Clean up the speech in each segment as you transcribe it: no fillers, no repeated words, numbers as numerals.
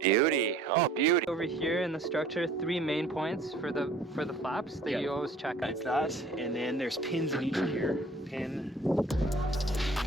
Beauty. Oh, beauty. Over here in the structure, 3 main points for the flaps that you always check. It's that, and then there's pins in each here. Pin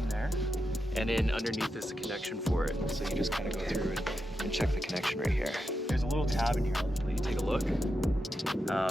there. And then underneath is the connection for it. So you just kind of go through and check the connection right here. There's a little tab in here. I'll let you take a look.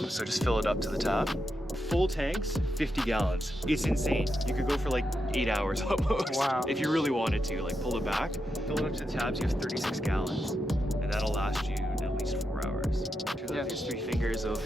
So just fill it up to the tab. Full tanks, 50 gallons. It's insane. You could go for like 8 hours almost. Wow. If you really wanted to, like pull it back, fill it up to the tabs, you have 36 gallons. And that'll last you at least 4 hours. Yeah. There's 3 fingers of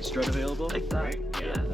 strut available. Like that. Right? Yeah.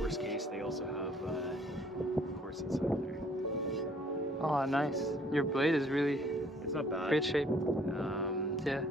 Worst case, they also have course inside there. Oh, nice. Your blade is really It's not bad. great shape. Yeah,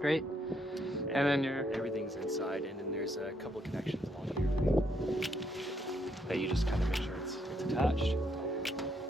great. And then everything's inside, and then there's a couple of connections along here that you just kind of make sure it's attached.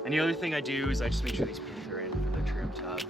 And the other thing I do is I just make sure these pins are in for the trim tab.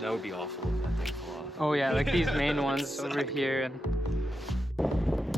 That would be awful if that thing fell off. Oh yeah, like these main ones over here.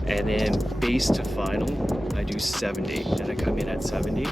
And then base to final, I do 70, and I come in at 70.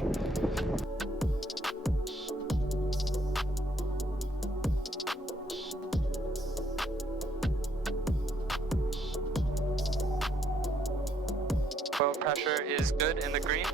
Oil pressure is good in the green.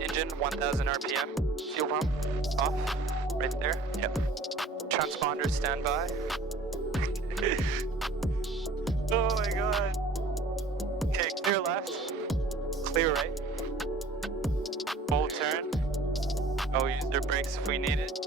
Engine 1000 RPM. Fuel pump off right there. Yep. Transponder standby. Oh my god. Okay, clear left. Clear right. Full turn. Oh, use their brakes if we need it.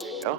There you go.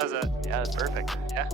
How's that? Yeah, that's perfect. Yeah.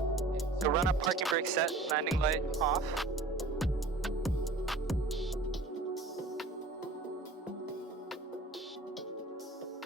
So run up parking brake set, landing light off.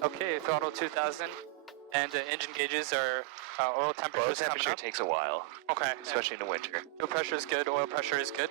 Okay, throttle 2000, and engine gauges are oil temperature. Oil temperature takes a while, Okay. especially in the winter. Fuel pressure is good, oil pressure is good.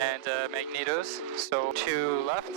And magnetos, so 2 left.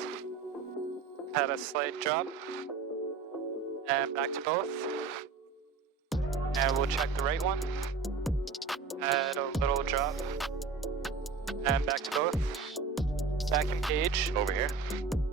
Had a slight drop. And back to both. And we'll check the right one. Had a little drop. And back to both. Vacuum gauge, Over here?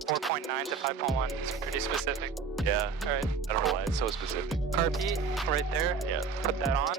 4.9 to 5.1. It's pretty specific. Yeah. Alright. I don't know why it's so specific. Carpet, right there. Yeah. Put that on.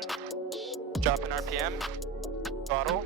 Drop in RPM. Throttle.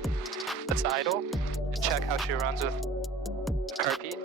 That's idle. And check how she runs with the carpet.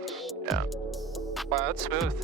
Yeah. Wow, that's smooth.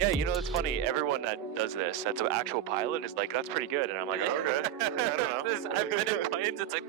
Yeah, you know, it's funny. Everyone that does this, that's an actual pilot, is like, that's pretty good. And I'm like, oh, okay. I don't know. I've been in planes, it's like...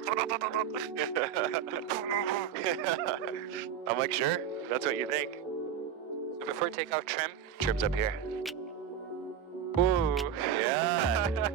I'm like, sure. That's what you think. So before takeoff, trim. Trim's up here. Ooh. Yeah.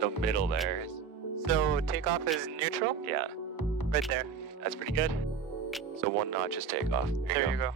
So middle there. So takeoff is neutral? Yeah. Right there. That's pretty good. So 1 notch is takeoff. There you go.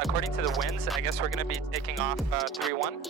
According to the winds, I guess we're going to be taking off 3-1,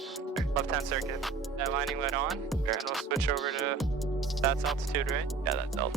left-hand circuit. That landing light on, and we'll switch over to, that's altitude, right? Yeah, that's all.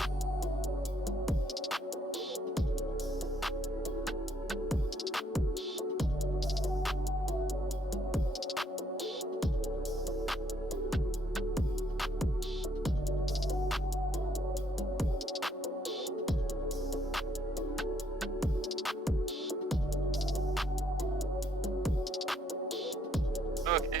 Okay.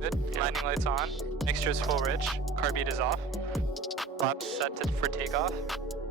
Good. Landing lights on. Mixture is full rich. Carb is off. Flaps set for takeoff.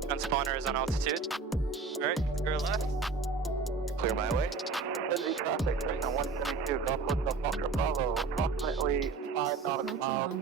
Transponder is on altitude. Alright, clear left. Clear my way. Busy traffic, right now 172, Gulf Hotel Foxtrot Bravo, approximately 5 nautical miles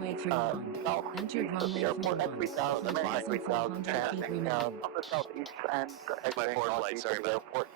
southeast of the airport at 3000, American 3000, passing on the southeast and exiting forward light, northeast sorry, of the man. airport,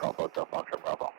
Gulf Hotel Foxtrot Bravo.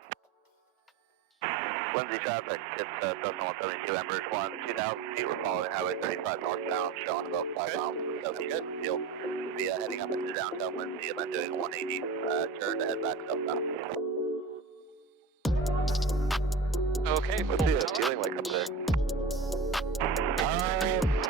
Lindsay traffic, it's Cessna 172, Emirates 1, 2,000 feet, we're following Highway 35 northbound, showing about 5 miles from the southeast of the field. We'll be heading up into downtown Lindsay and then doing a 180 turn to head back southbound. Okay, What's the ceiling like up there?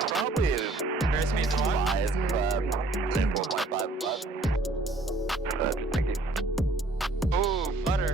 Probably airspace on. 4.5 plus. Thank you. Ooh, butter.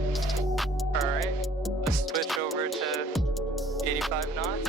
Alright, let's switch over to 85 knots.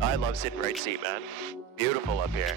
I love sitting right seat, man. Beautiful up here.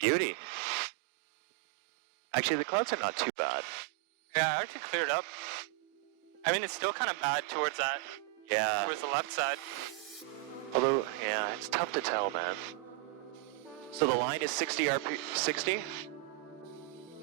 Beauty. Actually, the clouds are not too bad. Yeah, I actually cleared up. I mean, it's still kind of bad towards that, Yeah. towards the left side. Although, yeah, it's tough to tell, man. So the line is 60 RP, 60?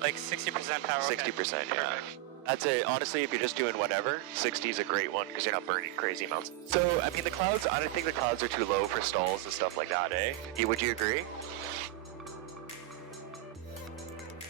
Like 60% power. 60%, yeah. Perfect. That's it. Honestly, if you're just doing whatever, 60 is a great one because you're not burning crazy amounts. So, I mean, the clouds, I don't think the clouds are too low for stalls and stuff like that, eh? Would you agree?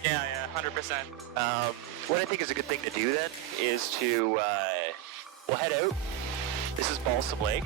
Yeah, 100%. What I think is a good thing to do then is to, we'll head out. This is Balsam Lake.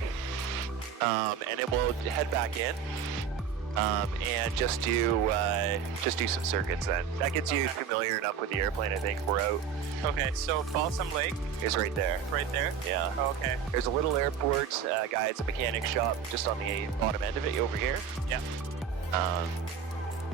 And then we'll head back in. And just do some circuits then. That gets you familiar enough with the airplane, I think. We're out. Okay, so Balsam Lake Is right there. right there. Yeah. Okay. There's a little airport, guy, it's a mechanic shop just on the bottom end of it over here. Yeah.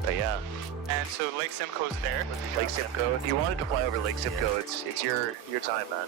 But yeah, And so Lake Simcoe's there. Lake Simcoe. If you wanted to fly over Lake Simcoe, it's your time, man.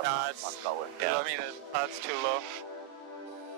It's, Yeah. I mean, that's too low.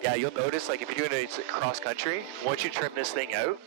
Yeah, you'll notice, like, if you're doing it cross country, once you trim this thing out,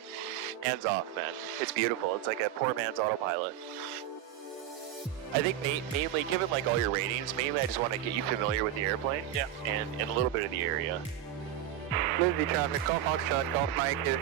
hands off, man. It's beautiful. It's like a poor man's autopilot. I think mainly, given like all your ratings, mainly I just want to get you familiar with the airplane. Yeah. And a little bit of the area. Lizzie traffic, Golf Foxtrot, Golf Mike is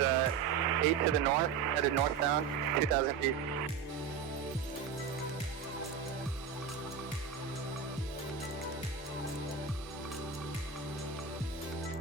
8 to the north, headed northbound, 2,000 feet.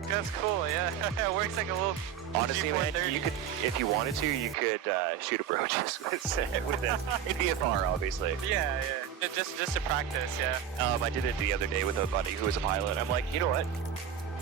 That's cool, yeah. It works like a little Honestly, man, G430. you could, if you wanted to, you could shoot approaches with this. It'd be a FAR, obviously. Yeah. Just to practice, yeah. I did it the other day with a buddy who was a pilot. I'm like, you know what?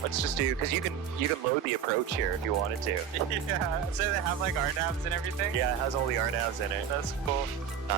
Let's just do, because you can load the approach here if you wanted to. Yeah, so they have like RNAVs and everything? Yeah, it has all the RNAVs in it. That's cool.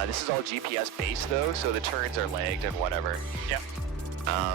This is all GPS based though, so the turns are lagged and whatever. Yeah.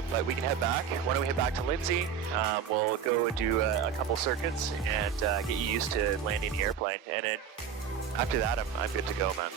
But we can head back. Why don't we head back to Lindsay? We'll go and do a couple circuits and get you used to landing the airplane. And then after that, I'm good to go, man.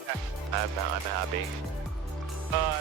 Okay. I'm happy.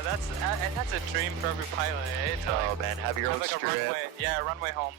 That's a dream for every pilot, eh? To, Oh like, man, have your have own like strip. a runway. Yeah, a runway home.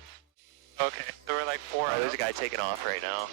Okay, so we're like 4 Oh, hours. there's a guy taking off right now.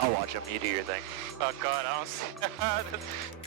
I'll watch him. You do your thing. Oh god, I don't see.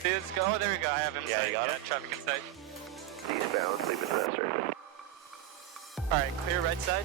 See, let's go. Oh, there we go. I have him. Yeah, sight. you got him? Traffic in sight. Eastbound, sleep faster. All right, clear right side.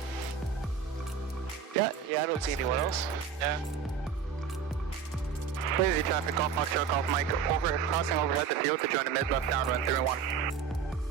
Yeah, I don't see anyone else. Yeah. Lizzie traffic, Golf Foxtrot, Golf Mike, crossing overhead the field to join the mid-left downwind, 3-1.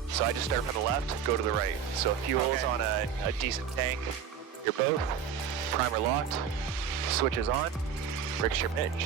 So I just start from the left, go to the right. So fuel's Okay. on a decent tank. You're both. Primer locked. Switches on. Bricks your pitch.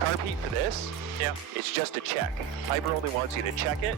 Carb heat for this. Yeah. It's just a check. Piper only wants you to check it.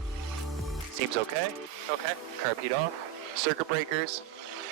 Seems okay. Okay. Carb heat off. Circuit breakers.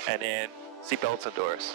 And then seatbelts and doors.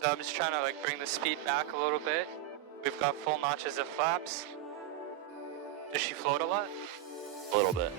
So I'm just trying to like bring the speed back a little bit. We've got full notches of flaps. Does she float a lot? A little bit.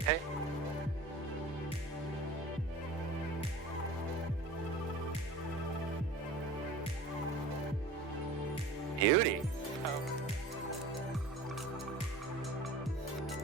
Okay. Beauty. Oh.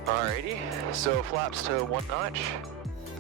Alrighty. So flaps to 1 notch.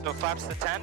So flaps to 10.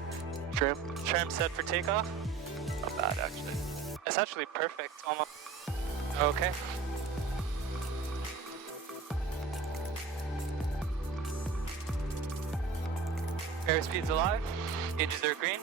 Trim. Trim set for takeoff. Not bad actually. It's actually perfect, almost. Okay. Airspeed's alive. Gauges are green.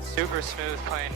Super smooth plane.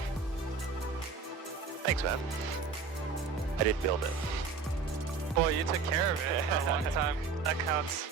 Thanks, man. I didn't build it. Boy, you took care of it for a long time. That counts.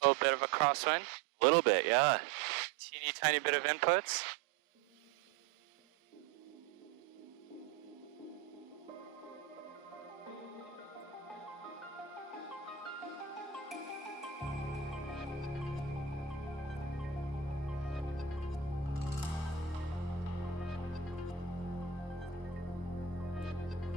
A little bit of a crosswind. A little bit, yeah. Teeny tiny bit of inputs.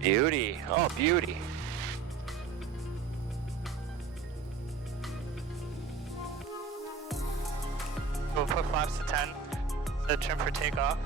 Beauty. Oh, beauty. We'll put flaps to 10. Set trim for takeoff.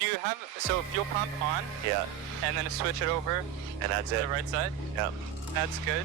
You have, so fuel pump on, Yeah. and then switch it over And that's to it. the right side. Yeah. That's good.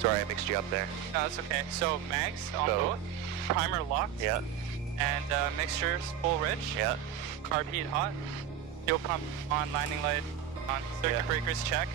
Sorry, I mixed you up there. No, that's okay. So mags on Both. both, primer locked, Yeah. and mixtures full rich, Yeah. carb heat hot, fuel pump on, landing light on, circuit Yeah. breakers check,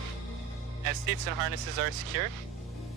and seats and harnesses are secured,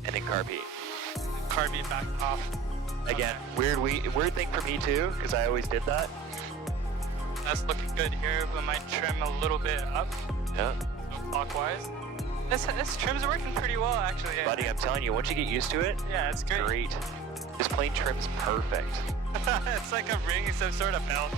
And then carb heat. carb heat back off. Again, weird thing for me too, because I always did that. That's looking good here. We might trim a little bit up, Yeah. so clockwise. This trim's working pretty well, actually. Buddy, I'm telling you, once you get used to it, Yeah, it's great. great. This plane trim's perfect. It's like I'm ringing some sort of bell.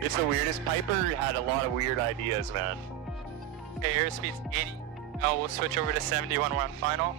It's the weirdest. Piper had a lot of weird ideas, man. Okay, airspeed's 80. Now we'll switch over to 70 when we're on final.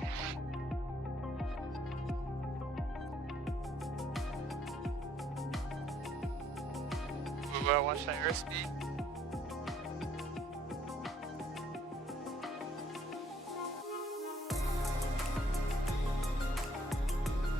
We'll watch that airspeed.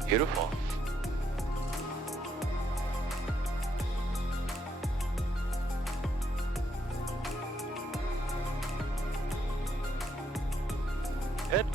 Beautiful. Good.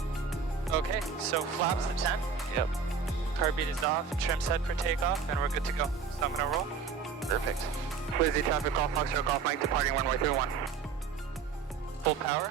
Okay, so flaps to 10. Yep. Carb beat is off, trim set for takeoff, and we're good to go. So I'm gonna roll. Perfect. Flizzy traffic, Golf Foxtrot, Golf Mike, departing runway 31. Full power.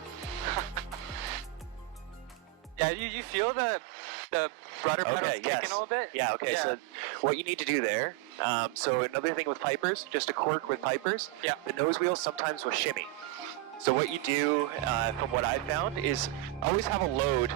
Yeah, you feel the rudder pedals Okay, kicking yes. a little bit? Yeah, okay, so what you need to do there, so another thing with Pipers, just a quirk with Pipers, Yeah. the nose wheel sometimes will shimmy. So what you do, from what I've found, is always have a load,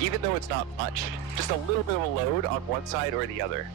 even though it's not much, just a little bit of a load on one side or the other.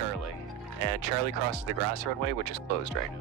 Charlie. And Charlie crosses the grass runway, which is closed right now.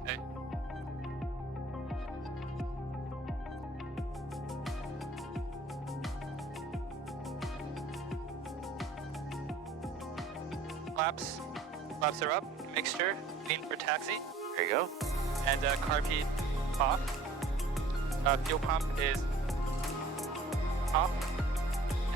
Okay. Flaps are up. Mixture, lean for taxi. There you go. And carb heat off. Fuel pump is off.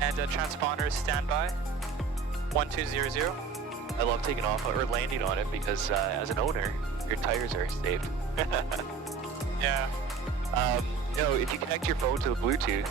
And transponder standby. 1200. I love taking off or landing on it because as an owner, your tires are saved. Yeah. You know, if you connect your phone to the Bluetooth,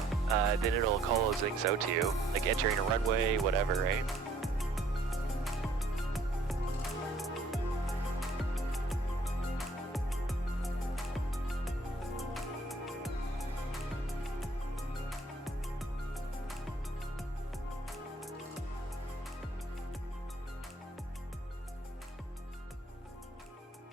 then it'll call those things out to you, like entering a runway, whatever, right?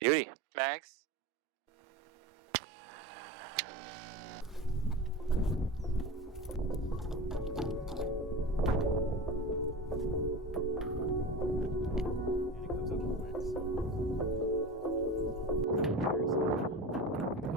Beauty. Mags.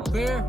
Clear.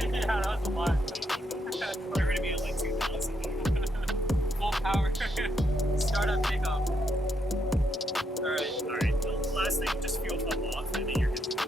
Yeah, that was a lot. You're gonna be at like 2,000. Full power. Start up takeoff. Alright. Alright, the last thing, just fuel pump off, and then you're good to go.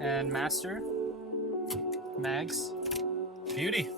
And master. Mags. Beauty.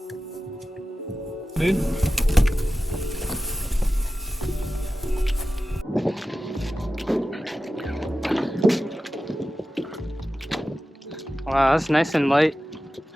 Good. Wow, that's nice and light.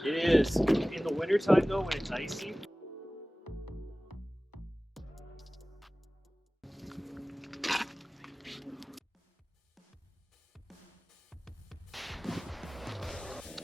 It is. In the wintertime though, when it's icy,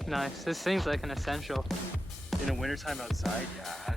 Nice. This seems like an essential. In the wintertime outside, yeah.